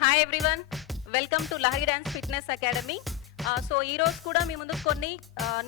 Hi everyone, welcome to Lahari dance fitness academy. So ఈ రోజు కూడా మీ ముందుకు కొన్ని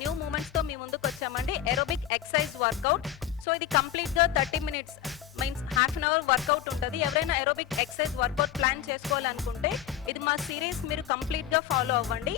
న్యూ మూమెంట్స్తో మీ ముందుకు వచ్చామండి. Aerobic exercise work out. సో ఇది కంప్లీట్గా 30 minutes means half an hour workout ఉంటుంది. ఎవరైనా ఏరోబిక్ ఎక్సర్సైజ్ వర్కౌట్ ప్లాన్ చేసుకోవాలనుకుంటే ఇది మా సిరీస్ మీరు కంప్లీట్గా ఫాలో అవ్వండి.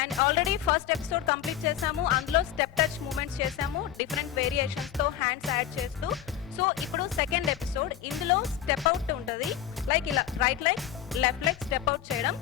And already first episode complete చేసాము. అందులో స్టెప్ టచ్ మూమెంట్స్ చేసాము, డిఫరెంట్ వేరియేషన్స్తో హ్యాండ్స్ యాడ్ చేస్తూ. సో ఇప్పుడు సెకండ్ ఎపిసోడ్, ఇందులో స్టెప్ అవుట్ ఉంటుంది. లైక్ ఇలా right leg left leg step out చేయడం.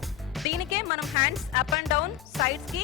దీనికే మనం హ్యాండ్స్ అప్ అండ్ డౌన్ సైడ్స్కి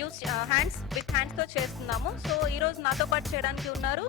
యూస్ హ్యాండ్స్ విత్ హ్యాండ్స్తో చేస్తున్నాము. సో ఈరోజు నాతో పాటు చేయడానికి ఉన్నారు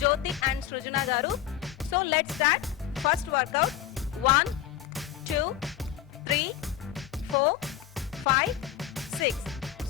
జ్యోతి అండ్ సృజన గారు. So let's start. First workout 1 2 3 4 5 6.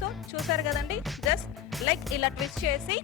So చూసారు కదండి, జస్ట్ లెగ్ ఇలా ట్విస్ట్ చేసి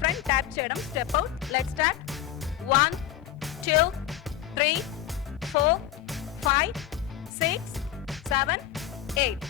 ఫ్రంట్ ట్యాప్ చేయడం step out. Let's start. 1 2 3 4 5 6 7 8.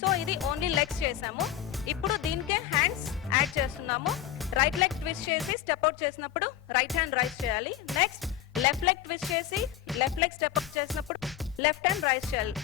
So ఇది ఓన్లీ లెగ్స్ చేసాము. ఇప్పుడు దీనికే హ్యాండ్స్ యాడ్ చేస్తున్నాము. రైట్ లెగ్ ట్విస్ట్ చేసి స్టెప్ అవుట్ చేసినప్పుడు రైట్ హ్యాండ్ రైజ్ చేయాలి. నెక్స్ట్ లెఫ్ట్ లెగ్ ట్విస్ట్ చేసి లెఫ్ట్ లెగ్ స్టెప్ అవుట్ చేసినప్పుడు లెఫ్ట్ హ్యాండ్ రైజ్ చేయాలి.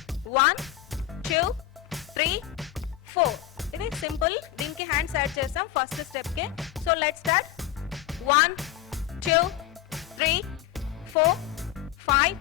1 2 3 4. ఇది సింపుల్. దీనికి హ్యాండ్స్ యాడ్ చేసాం ఫస్ట్ స్టెప్కే. So let's start. 1 2 3 4 5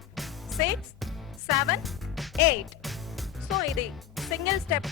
6 7 8. సో ఇది సింగిల్ స్టెప్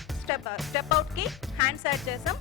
అవుట్ కి హ్యాండ్స్ యాడ్ చేసాం.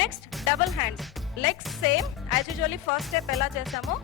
Next double hands, legs same as usually first step ఎలా చేసామో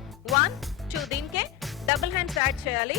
1 2. దీనికే డబుల్ హ్యాండ్స్ యాడ్ చేయాలి.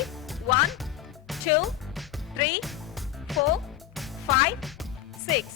1 2 3 4 5 6.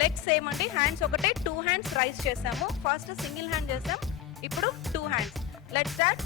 లెగ్స్ సేమ్ అండి, హ్యాండ్స్ ఒకటే. 2 హ్యాండ్స్ రైజ్ చేసాము. ఫస్ట్ సింగిల్ హ్యాండ్ చేసాం, ఇప్పుడు 2 hands. Let's start.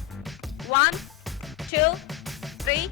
1 2 3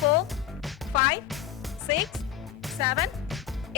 4 5 6 7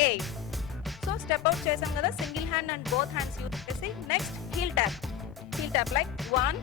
8. So step out చేసాం కదా single hand and both hands use చేసి. Next heel tap like 1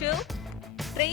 2 3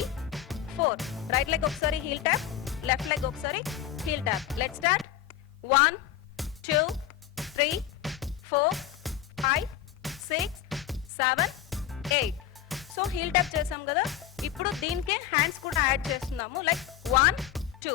4. Right leg ఒకసారి హీల్ ట్యాప్, లెఫ్ట్ లెగ్ ఒకసారి heel tap. Let's start. 1 2 3 4 5 6 7 8. So heel tap చేసాం కదా, ఇప్పుడు దీనికే హ్యాండ్స్ కూడా యాడ్ చేస్తున్నాము. లైక్ 1 2.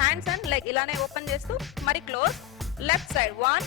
హ్యాండ్స్ అండ్ లెగ్ ఇలానే ఓపెన్ చేస్తూ మరి close. Left side 1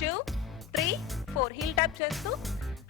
2 3 4. Heel tap చేస్తూ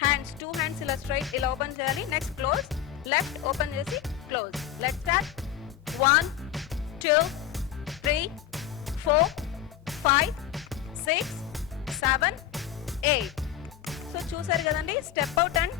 హ్యాండ్స్ 2 హ్యాండ్స్ ఇలా స్ట్రైట్ ఇలా ఓపెన్ చేయాలి. నెక్స్ట్ క్లోజ్, లెఫ్ట్ ఓపెన్ చేసి క్లోజ్. Let's start. 1 2 3 4 5 6 7 8. సో చూసారు కదండి, step out and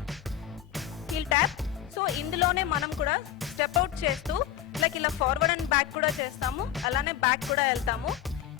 heel tap. So ఇందులోనే మనం కూడా స్టెప్ అవుట్ చేస్తూ లైక్ ఇలా ఫార్వర్డ్ అండ్ బ్యాక్ కూడా చేస్తాము, అలానే బ్యాక్ కూడా వెళ్తాము.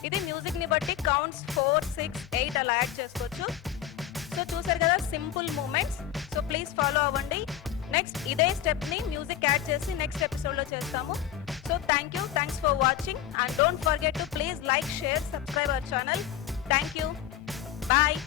ఇది మ్యూజిక్ని బట్టి కౌంట్స్ 4 6 8 అలా యాడ్ చేసుకోవచ్చు. సో చూసారు కదా simple movements. So please follow అవ్వండి. నెక్స్ట్ ఇదే స్టెప్ని మ్యూజిక్ యాడ్ చేసి నెక్స్ట్ ఎపిసోడ్లో చేస్తాము. So thanks for watching and don't forget to please like, share, subscribe our channel. Thank you. Bye.